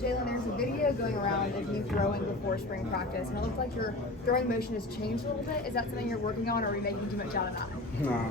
Jalen, there's a video going around of you throwing before spring practice, and it looks like your throwing motion has changed a little bit. Is that something you're working on, or are we making too much out of that? Nah.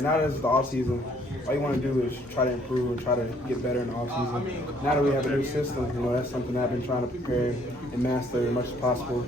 Now that it's the off season, all you want to do is try to improve and try to get better in the off season. Now that we have a new system, that's something that I've been trying to prepare and master as much as possible.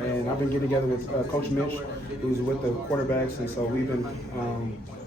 And I've been getting together with Coach Mitch, who's with the quarterbacks, and so we've been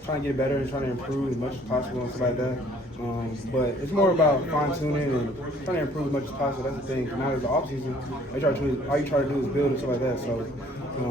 trying to get better and trying to improve as much as possible and stuff like that. But it's more about fine-tuning and trying to improve as much as possible. That's the thing. Now that the off-season, all you try to do is build and stuff like that. So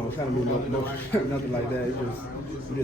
it's kind of nothing like that. We're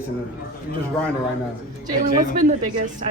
just grinding right now. Jalen, what's been the biggest,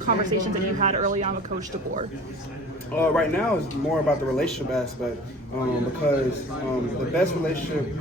conversations that you had early on with Coach DeBoer? Right now it's more about the relationship aspect because the best relationship,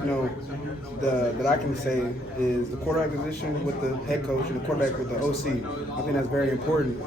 that I can say is the quarterback position with the head coach and the quarterback with the OC. I think that's very important.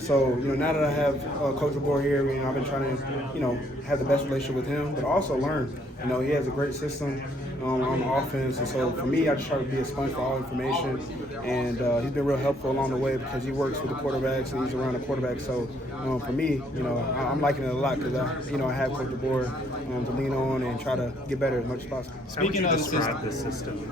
So now that I have Coach DeBoer here, I've been trying to have the best relationship with him, but also learn. He has a great system on the offense, and so for me, I just try to be a sponge for all information. And he's been real helpful along the way because he works with the quarterbacks and he's around the quarterback. So for me, I'm liking it a lot because I have Coach DeBoer to lean on and try to get better as much as possible. Speaking of the system,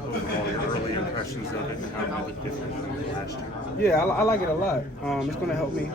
all your early impressions of it and how it different from last year. Yeah, I like it a lot. It's going to help me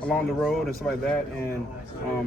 along the road and stuff like that, and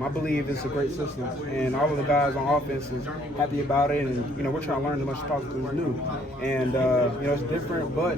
I believe it's a great system. And all of the guys on offense is happy about it, and we're trying to learn as much as possible. It's new, and it's different, but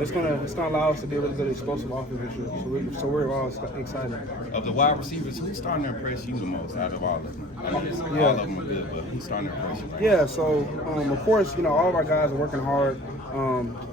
it's gonna allow us to be a really good explosive offense this year. So we're all excited. Of the wide receivers, who's starting to impress you the most out of all of them? All of them are good, but who's starting to impress you? Yeah, so of course, all of our guys are working hard.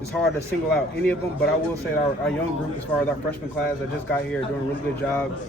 It's hard to single out any of them, but I will say that our young group, as far as our freshman class that just got here, are doing a really good job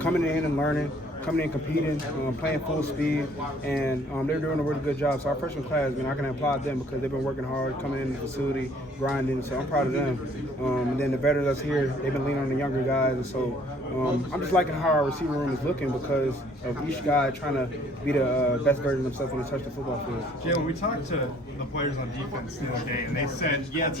coming in and learning, coming in competing, playing full speed, and they're doing a really good job. So our freshman class, I can applaud them because they've been working hard, coming in the facility, grinding, so I'm proud of them. And then the veterans that's here, they've been leaning on the younger guys, and so I'm just liking how our receiver room is looking because of each guy trying to be the best version of themselves when they touch the football field. Jalen, we talked to the players on defense the other day, and they said, yeah, it's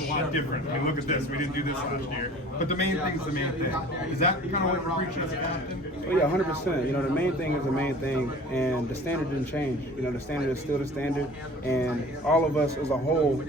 a lot different. I mean, look at this. We didn't do this last year. But the main thing's the main thing. Is that kind of what you're preaching as a captain? Oh, yeah, 100%. The main thing is the main thing, and the standard didn't change. The standard is still the standard, and all of us as a whole,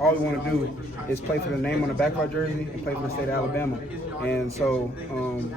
all we want to do is play for the name on the back of our jersey and play for the state of Alabama. And so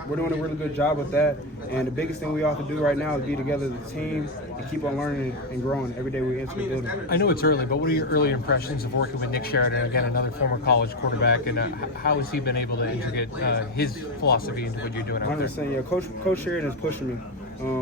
we're doing a really good job with that. And the biggest thing we all have to do right now is be together as a team and keep on learning and growing every day we enter the building. I know it's early, but what are your early impressions of working with Nick Sheridan, again, another former college quarterback, and how has he been able to integrate his philosophy into what you're doing out there? 100%, yeah. Coach Sheridan is pushing me.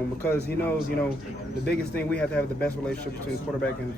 Because he knows, the biggest thing we have to have the best relationship between quarterback and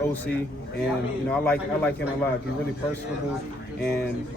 OC, and I like him a lot. He's really personable, and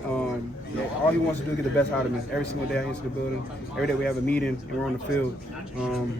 all he wants to do is get the best out of me. Every single day I enter the building, every day we have a meeting and we're on the field.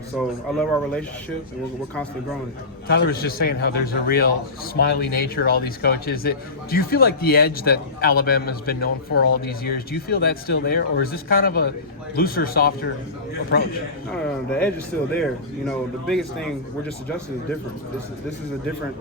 So I love our relationship, and we're constantly growing it. Tyler was just saying how there's a real smiley nature to all these coaches. Do you feel like the edge that Alabama has been known for all these years, do you feel that's still there, or is this kind of a looser, softer approach? The edge is still there. The biggest thing we're just adjusting is difference. This is a different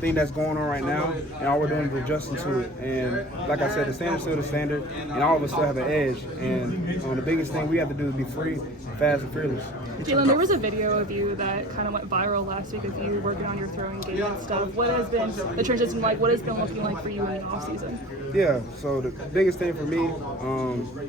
thing that's going on right now, and all we're doing is adjusting to it. And like I said, the standard's still the standard, and all of us still have an edge. And the biggest thing we have to do is be free, fast, and fearless. Jalen, there was a video of you that kind of went viral last week of you working on your throwing game and stuff. What has been the transition like? What has been looking like for you in the offseason? Yeah, so the biggest thing for me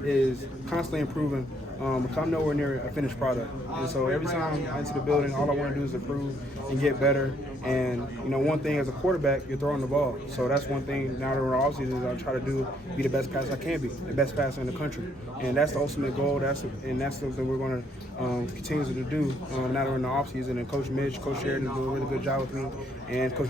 is constantly improving. Because I'm nowhere near a finished product. And so every time I enter the building, all I want to do is improve and get better. And, one thing as a quarterback, you're throwing the ball. So that's one thing now that we're in the offseason is I try to do, be the best passer I can be, the best passer in the country. And that's the ultimate goal. That's something we're going to continue to do now that we're in the offseason. And Coach Mitch, Coach Sheridan is doing a really good job with me. And Coach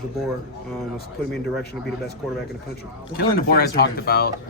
DeBoer is putting me in direction to be the best quarterback in the country. Kalen DeBoer has talked about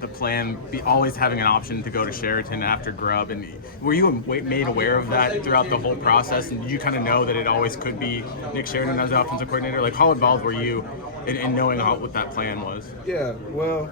the plan, always having an option to go to Sheridan after Grubb. And were you made aware of that throughout the whole process? And did you kind of know that it always could be Nick Sheridan as the offensive coordinator? How involved were you in knowing what that plan was? Yeah, well,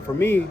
for me,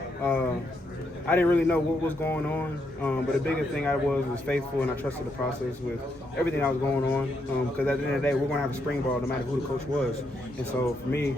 I didn't really know what was going on, but the biggest thing I was faithful, and I trusted the process with everything that was going on, because at the end of the day, we're going to have a spring ball no matter who the coach was. And so for me,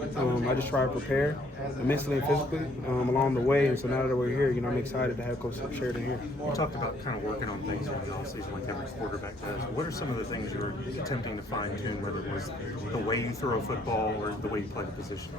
I just tried to prepare mentally and physically along the way. And so now that we're here, I'm excited to have Coach Sheridan here. You talked about kind of working on things in the offseason like every quarterback does. What are some of the things you were attempting to fine-tune, whether it was the way you throw a football or the way you play the position?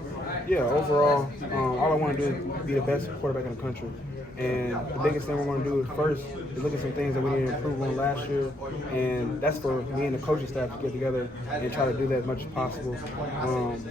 Yeah, overall, all I want to do is be the best quarterback in the country. And the biggest thing we're going to do first is look at some things that we need to improve on last year. And that's for me and the coaching staff to get together and try to do that as much as possible.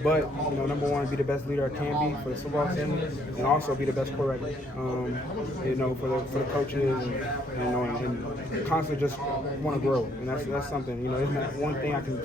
But, number one, be the best leader I can be for the football team, and also be the best quarterback, for the coaches, and constantly just want to grow. And that's something, it's not one thing I can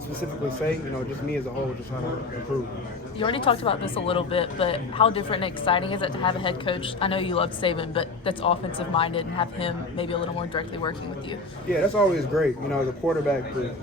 specifically say, just me as a whole, just trying to improve. You already talked about this a little bit, but how different and exciting is it to have a head coach? I know you love Saban, but that's offensive minded, and have him maybe a little more directly working with you. Yeah, that's always great. As a quarterback, to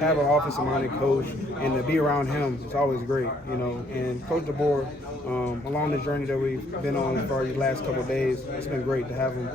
have an offensive minded coach and to be around him, it's always great. And Coach DeBoer, along the journey that we've been on for the last couple of days, it's been great to have him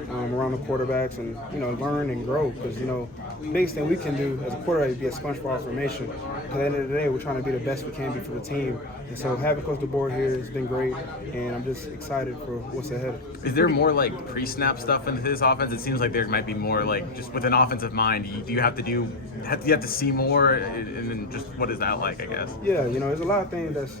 around the quarterbacks and learn and grow. Because the biggest thing we can do as a quarterback is be a sponge for our formation. At the end of the day, we're trying to be the best we can be for the team. And so having Coach DeBoer here has been great, and I'm just excited for what's ahead. Is there more like pre-snap stuff into this offense? It seems like there might be more like just with an offensive mind. Do you have to see more, and then just what is that like? I guess. Yeah, there's a lot of things that's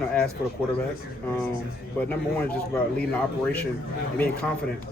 asked for the quarterback, but number one is just about leading the operation and being confident.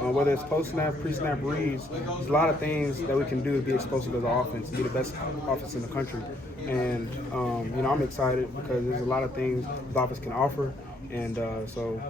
Whether it's post-snap, pre-snap reads, there's a lot of things that we can do to be explosive as an offense, be the best offense in the country. And I'm excited because there's a lot of things the offense can offer. And so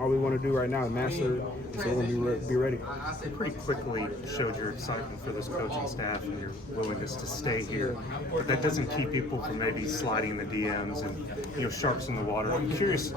all we want to do right now is master it, so we're going to be ready. You pretty quickly showed your excitement for this coaching staff and your willingness to stay here, but that doesn't keep people from maybe sliding the DMs and sharks in the water. I'm curious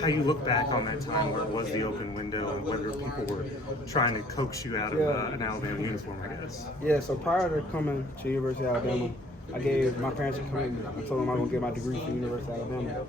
how you look back on that time where it was the open window and whether people were trying to coax you out of an Alabama uniform, I guess. Yeah, so prior to coming to University of Alabama, I gave my parents a commitment. I told them I was going to get my degree from the University of Alabama,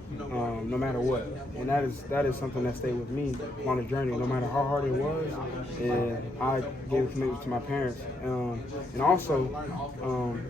no matter what. And that is something that stayed with me on the journey, no matter how hard it was. And I gave a commitment to my parents. And also,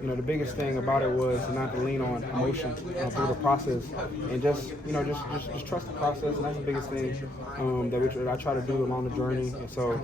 the biggest thing about it was not to lean on emotion through the process, and just trust the process. And that's the biggest thing that I try to do along the journey. And so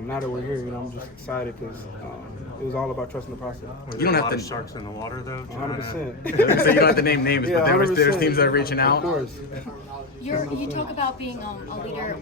now that we're here, I'm just excited because it was all about trusting the process. You don't have to sharks in the water though. 100%. So you don't have to name names, Yeah, but there's teams that are reaching out. Of course. You talk about being a leader.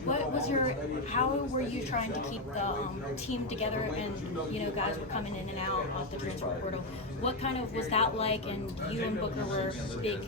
How were you trying to keep the team together? And guys were coming in and out of the transfer portal. What kind of was that like? And you and Booker were big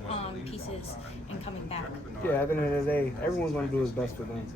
pieces in coming back. Yeah, at the end of the day, everyone's going to do his best for them,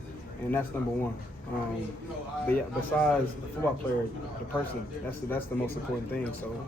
and that's number one. But yeah, besides the football player, the person, that's the most important thing. So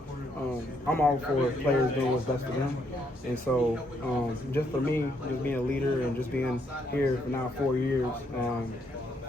I'm all for players doing what's best for them. And so just for me, just being a leader and just being here for now 4 years,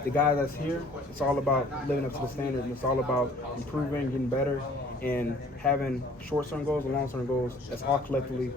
the guy that's here, it's all about living up to the standard, and it's all about improving, getting better, and having short-term goals and long-term goals. That's all collectively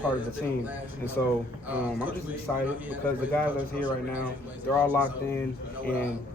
part of the team. And so I'm just excited because the guys that's here right now, they're all locked in, and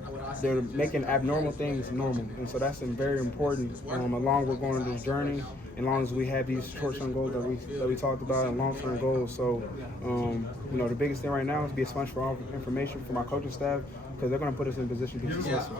they're making abnormal things normal. And so that's very important along with going on this journey, as long as we have these short-term goals that we talked about and long-term goals. So, the biggest thing right now is be a sponge for all information from our coaching staff, because they're going to put us in a position to be successful.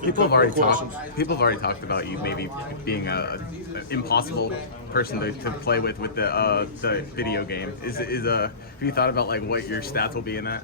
People have already talked about you maybe being an impossible person to play with the video game. Have you thought about like what your stats will be in that?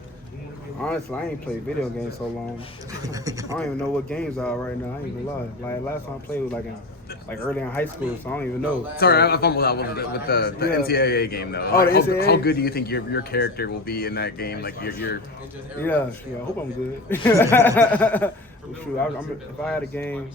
Honestly, I ain't played video games so long. I don't even know what games are right now. I ain't gonna lie. Like last time I played was like early in high school, so I don't even know. Sorry, I fumbled out with the NCAA game though. Oh, the NCAA? How good do you think your character will be in that game? Like your Yeah, I hope I'm good. True. If I had a game,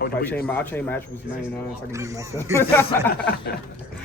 I change my attributes to 99 so I can use myself.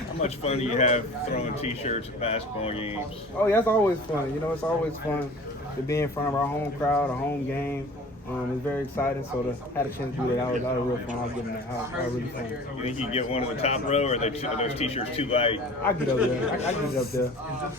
How much fun do you have throwing T-shirts at basketball games? Oh, yeah, it's always fun. It's always fun to be in front of our home crowd, a home game. It's very exciting, so to have a chance to do that, that was real fun. I was getting that. I was really fun. You think you can get one in the top row, or are those T-shirts too light? I get up there. I get up there.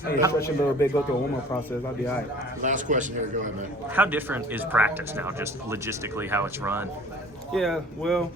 Hey, stretch a little bit, go through a warm-up process. I'll be all right. Last question here. Go ahead, man. How different is practice now, just logistically how it's run? Yeah, well,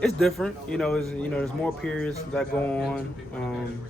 it's different. There's more periods that go on,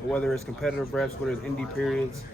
whether it's competitive reps, whether it's indie periods.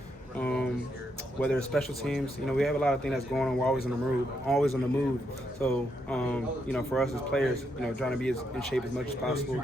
whether it's special teams. We have a lot of things that's going on. We're always on the move. So, for us as players, trying to be in shape as much as possible.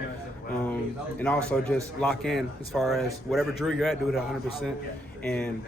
And also just lock in as far as whatever drill you're at, do it 100%. And,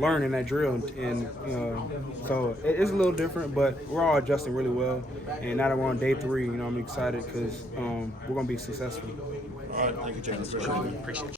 learn in that drill. And so it is a little different, but we're all adjusting really well. And now that we're on day 3, I'm excited because we're going to be successful. All right, thank you, James. Appreciate it.